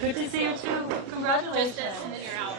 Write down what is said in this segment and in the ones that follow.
Good to see you too. Congratulations. Just and then you're out.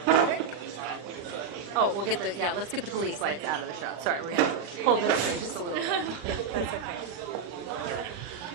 Oh, we'll get let's get the police lights out of the shot. Sorry, we're gonna pull this way just a little bit. Yeah, that's okay.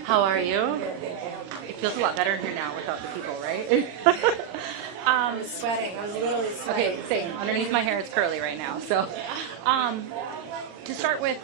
How are you? It feels a lot better in here now without the people, right? I'm sweating. I'm literally sweating. Okay, same. Underneath my hair, it's curly right now. So, to start with,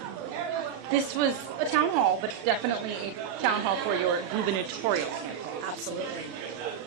this was a town hall, but definitely a town hall for your gubernatorial campaign. Absolutely.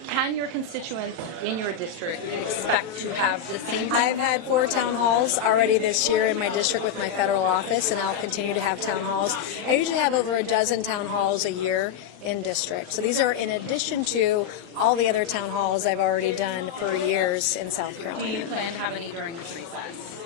Can your constituents in your district expect to have the same? I've had 4 town halls already this year in my district with my federal office, and I'll continue to have town halls. I usually have over a dozen town halls a year in district. So these are in addition to all the other town halls I've already done for years in South Carolina. Do you plan to have any during this recess?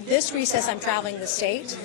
This recess, I'm traveling the state,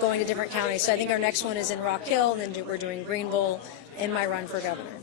going to different counties. So I think our next one is in Rock Hill, and then we're doing Greenville in my run for governor.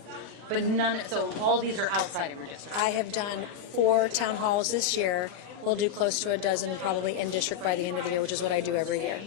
But so all these are outside of your district? I have done 4 town halls this year. We'll do close to a dozen probably in district by the end of the year, which is what I do every year.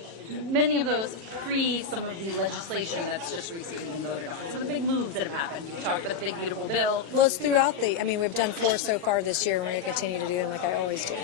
Many of those pre some of the legislation that's just recently been voted on. So the big moves that have happened. You talked about the big beautiful bill. Well, it's throughout we've done 4 so far this year, and we're going to continue to do them like I always do.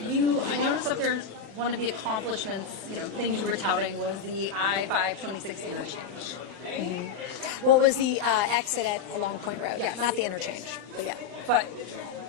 I noticed up there one of the accomplishments, things you were touting was the I-526 interchange. Mm-hmm. What was the exit at Long Point Road? Yeah, not the interchange, but yeah. But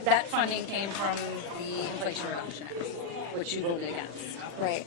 that funding came from the Inflation Reduction Act, which you voted against. Right.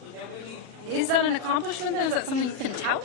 Is that an accomplishment then? Is that something you can tout?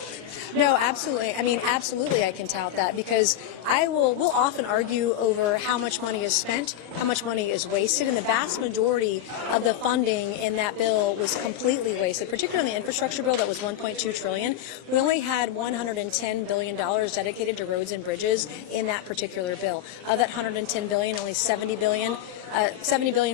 No, absolutely. I mean, absolutely I can tout that because we'll often argue over how much money is spent, how much money is wasted, and the vast majority of the funding in that bill was completely wasted, particularly in the infrastructure bill that was $1.2 trillion. We only had $110 billion dedicated to roads and bridges in that particular bill. Of that $110 billion, only $70 billion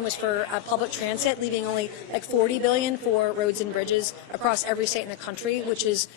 was for public transit, leaving only like $40 billion for roads and bridges across every state in the country, which is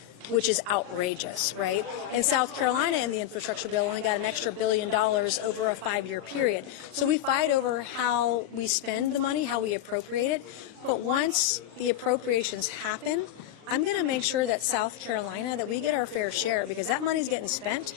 outrageous, right? In South Carolina, in the infrastructure bill, only got an extra $1 billion over a 5-year period. So we fight over how we spend the money, how we appropriate it. But once the appropriations happen, I'm going to make sure that South Carolina, that we get our fair share, because that money's getting spent,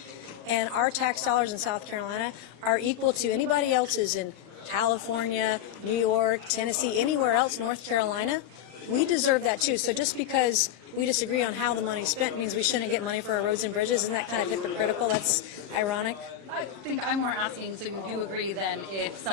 and our tax dollars in South Carolina are equal to anybody else's in California, New York, Tennessee, anywhere else, North Carolina. We deserve that too. So just because we disagree on how the money's spent means we shouldn't get money for our roads and bridges. Isn't that kind of hypocritical? That's ironic. I think I'm more asking, so you do agree then if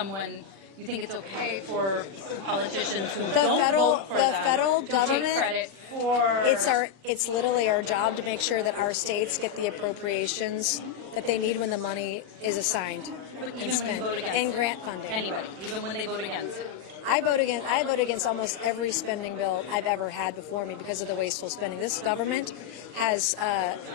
you think it's okay for politicians who don't vote for them federal to government, take credit for... It's literally our job to make sure that our states get the appropriations that they need when the money is assigned and spent, and grant funding. Anybody, even when they vote against it. I vote against almost every spending bill I've ever had before me because of the wasteful spending. This government has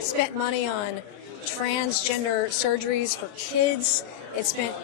spent money on transgender surgeries for kids. It spent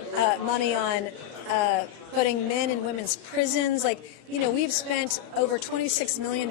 money on putting men in women's prisons. We've spent over $26 million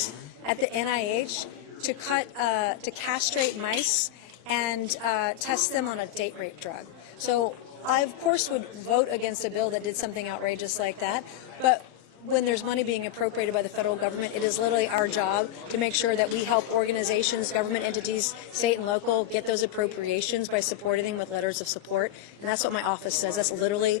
at the NIH to castrate mice and test them on a date rape drug. So I, of course, would vote against a bill that did something outrageous like that, but when there's money being appropriated by the federal government, it is literally our job to make sure that we help organizations, government entities, state and local, get those appropriations by supporting them with letters of support, and that's what my office says. That's literally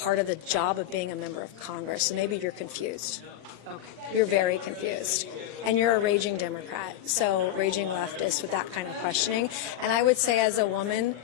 part of the job of being a member of Congress, so maybe you're confused. Okay. You're very confused. And you're a raging Democrat, so raging leftist with that kind of questioning. And I would say as a woman,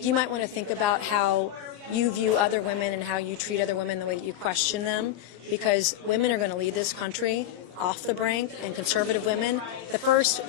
you might want to think about how you view other women and how you treat other women, the way that you question them, because women are going to lead this country off the brink, and conservative women. The first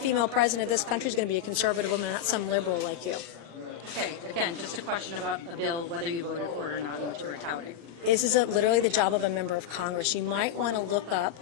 female president of this country is going to be a conservative woman, not some liberal like you. Okay, again, just a question about the bill, whether you voted for it or not, and what you were touting. This is literally the job of a member of Congress. You might want to look up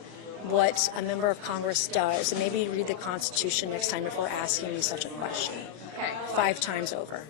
what a member of Congress does, and maybe read the Constitution next time before asking me such a question. Okay. 5 times over.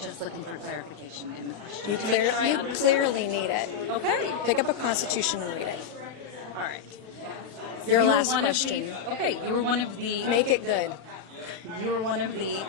Just looking for clarification in the question. You clearly need it. Okay. Pick up a Constitution and read it. All right. Your last question. You were one of the... Make it good. You were one of the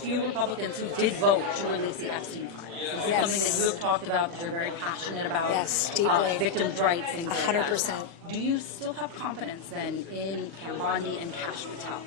few Republicans who did vote to release the Epstein files. This is Yes. something that you have talked about, that you're very passionate about. Yes, deeply. Victims' rights, things like 100%. that. Do you still have confidence then in Pam Bondi and Kash Patel?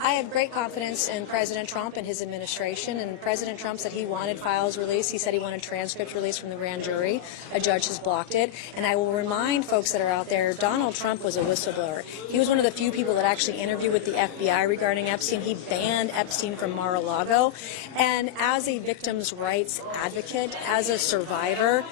I have great confidence in President Trump and his administration. And President Trump said he wanted files released. He said he wanted transcripts released from the grand jury. A judge has blocked it. And I will remind folks that are out there, Donald Trump was a whistleblower. He was one of the few people that actually interviewed with the FBI regarding Epstein. He banned Epstein from Mar-a-Lago. And as a victims' rights advocate, as a survivor,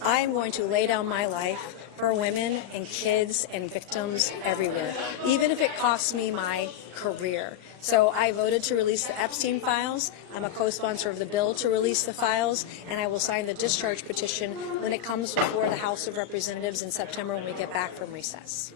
I am going to lay down my life for women and kids and victims everywhere, even if it costs me my career. So I voted to release the Epstein files. I'm a co-sponsor of the bill to release the files, and I will sign the discharge petition when it comes before the House of Representatives in September when we get back from recess.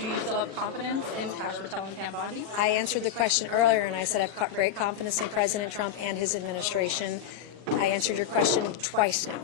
Do you still have confidence in Kash Patel and Pam Bondi? I answered the question earlier, and I said I've got great confidence in President Trump and his administration. I answered your question twice now.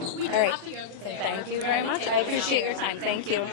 All right. Thank you very much. I appreciate your time. Thank you.